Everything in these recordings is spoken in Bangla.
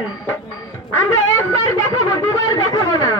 দিবেন। আমরা একবার দেখাবো, দুবার দেখাবো না।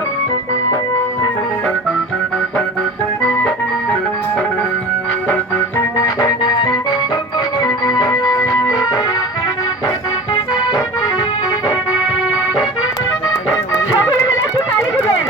সকলে মিলে একটু তালি দিবেন।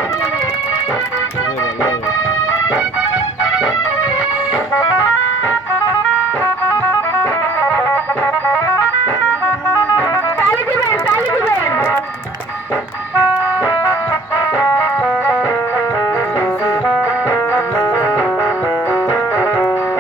তালি দিবেন, তালি দিবেন।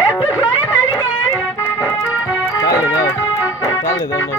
একটু জোরে তালি দেন। তালে দাও না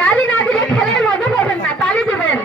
তালি না দিলে খেলার মজা পাবেন না, তালি দিবেন।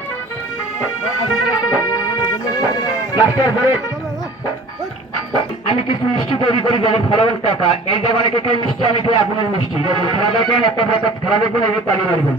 আমি কিছু মিষ্টি তৈরি করি যেমন ফলাফল টাকা এই দোকানে কেটে মিষ্টি আমি খেয়ে আপনার মিষ্টি যখন খেলা দেখেন একটা প্রকার খেলা দেখবেন এই তালি মারবেন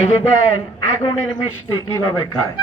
এই যে দেন আগুনের মিষ্টি কিভাবে খায়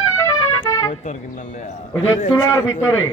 ওই যে তুলার ভিতরে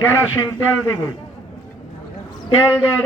কেরোসিন তেল দিব তেল দিয়ে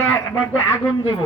আগুন দিব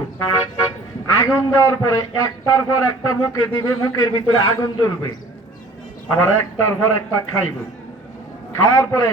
আগুন দেওয়ার পরে একটার পর একটা মুখে দিবে মুখের ভিতরে আগুন জ্বলবে আবার একটার পর একটা খাইবে খাওয়ার পরে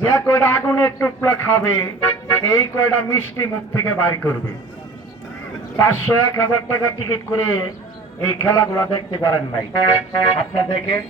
যে কয়টা আগুনের টুকরা খাবে এই কয়টা মিষ্টি মুখ থেকে বাইর করবে 500-1000 টাকা টিকিট করে এই খেলাগুলো দেখতে পারেন নাই আপনি দেখেন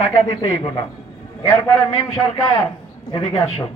টাকা দিতেই না এরপরে মেম সরকার এদিকে আসো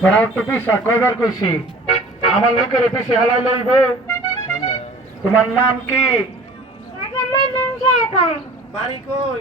তোরা একটু পিছা কয়বার কইছি আমার লোকের পিছিয়ে হেলাই লইব তোমার নাম কি বাড়ি কই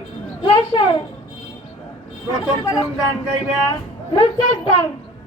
প্রথম কোন গান গাইবা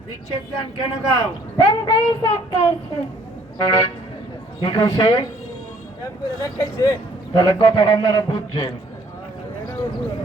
বিচ্ছেদ গান কেন গাও কি কইছে তাহলে কথাটা আপনারা বুঝছেন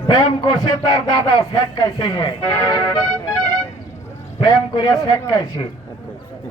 প্রেম করছে তার দাদা ফেকাইছে হ্যাঁ প্রেম করিয়া ফেকাইছে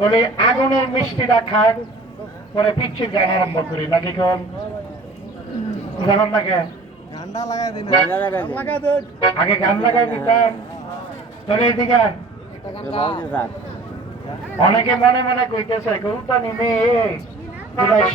বলে আগুনের মিষ্টিটা খান পরে বিচ্ছেদ গান আরম্ভ করি নাকি কোন জানান না কে আগে গান লাগাই দিতাম চলে এদিকে অনেকে মনে মনে কইতেছে গরুটা নিমে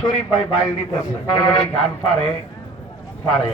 শরীফ ভাই বাইল দিতেছে গান পারে পারে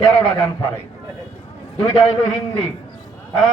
13টা গান পারে 2টা হইল হিন্দি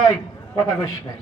এই কথা কইস না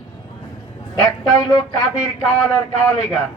একটা হইল কাদির কাওয়ালের কাওয়ালি গান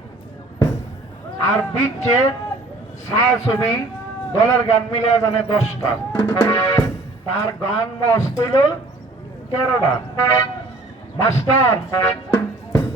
আর বিচ্ছেদ ছায়াছবি দলের গান মিলে জানে 10টা তার গান মস্ত হইল 13টা মাস্টার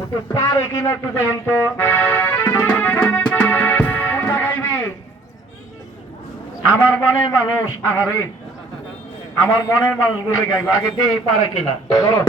একটু পারে কিনা একটু দেখেন তো আমার মনের মানুষ আহারে আমার মনের মানুষ বলে গাইব আগে দেখি পারে কিনা ধরো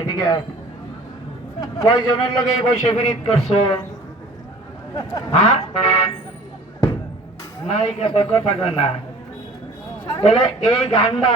এদিকে কয়জনের লগে এই বসে বিরিত করছো হ্যাঁ নায়িকা তো কথা কয় না তাহলে এই গানটা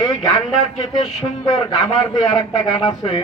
এই গানটার চেয়ে সুন্দর গামার দিয়ে আর একটা গান আছে।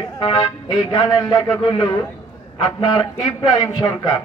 এই গানের লেখক হইল আপনার ইব্রাহিম সরকার।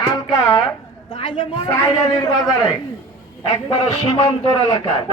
কালকা সাইরালির বাজারে একবারে সীমান্তর এলাকায়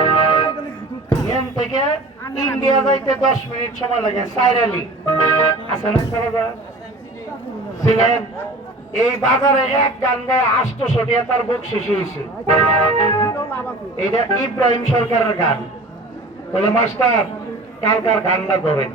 এখান থেকে ইন্ডিয়া যাইতে 10 মিনিট সময় লাগে। সাইরালি আছে না সারা ছিলেন। এই বাজারে এক গান গায়ে 800 টাকা তার বকশিস হয়েছে। এটা ইব্রাহিম সরকারের গান। বলে মাস্টার কালকার গানটা ধরেন,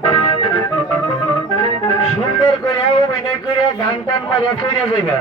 সুন্দর করে অভিনয় করে গান টান মারিয়া ফিরে যাইবা।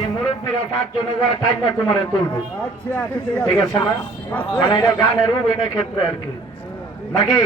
এই মুরব্বীরা 5 জনে যারা টাকা তোমারে তুলবে, ঠিক আছে না? মানে এটা গানের অভিনয় ক্ষেত্রে আর কি, নাকি?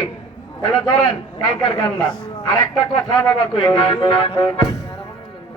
তাহলে ধরেন কালকার গান না। আর একটা কথা বাবা কই,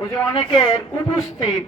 ওই যে অনেকের উপস্থিত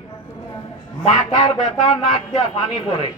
মাথার ব্যথা, নাক দিয়া পানি পড়ে,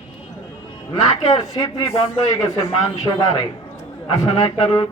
নাকের ছিদ্রি বন্ধ হয়ে গেছে, মাংস বাড়ে, আছে না একটা রূপ?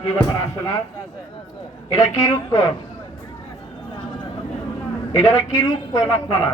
কি ব্যাপার আছে না? এটা কি রূপ কোন? এটা কি রূপ কোন আপনারা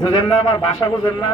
বুঝেন না? আমার ভাষা বুঝেন না?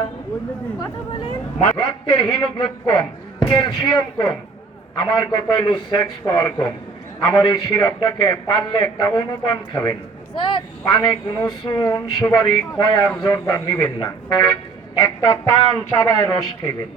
রক্তের হিমোগ্লোবিন কম, ক্যালসিয়াম কম, আমার কথা হইল সেক্স পাওয়ার কম। আমার এই সিরাপটাকে পারলে একটা অনুপান খাবেন, পানে কোনো চুন সুপারি খয়ার জর্দা নিবেন না, একটা পান চাবায় রস খেবেন,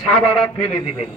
সাবাড়া ফেলে দিবেন।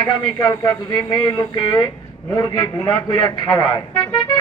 আগামীকালকা যদি মেয়ে লোকে মুরগি বুনা করে খাওয়ায়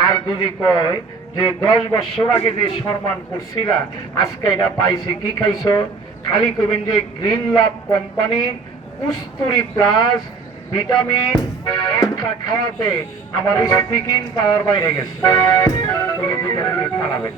আর যদি কয় যে 10 বছর আগে যে সম্মান করছিলা আজকে এটা পাইছি, কি খাইছো? খালি কইবেন যে গ্রিন লাভ কোম্পানি কুস্তুরি প্লাস ভিটামিন একটা খাওয়াতে আমার স্পিকিং পাওয়ার বাইরে গেছে, খাওয়াবেন।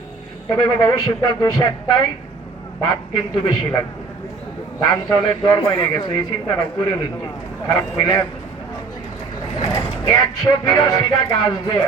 তবে বাবা ওষুধটা দোষ একটাই, ভাত কিন্তু বেশি লাগবে। ধান চাউলের দর বাইরে গেছে, এই চিন্তাটাও করে নিন। খারাপ পেলেন 182টা গাছ দিয়ে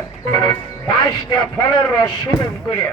22টা ফলের রস শোধন করে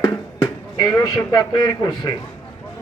এই ওষুধটা তৈরি করছে।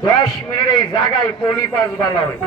10 মিনিট এই জায়গায় পলিপাস ভালো হয়।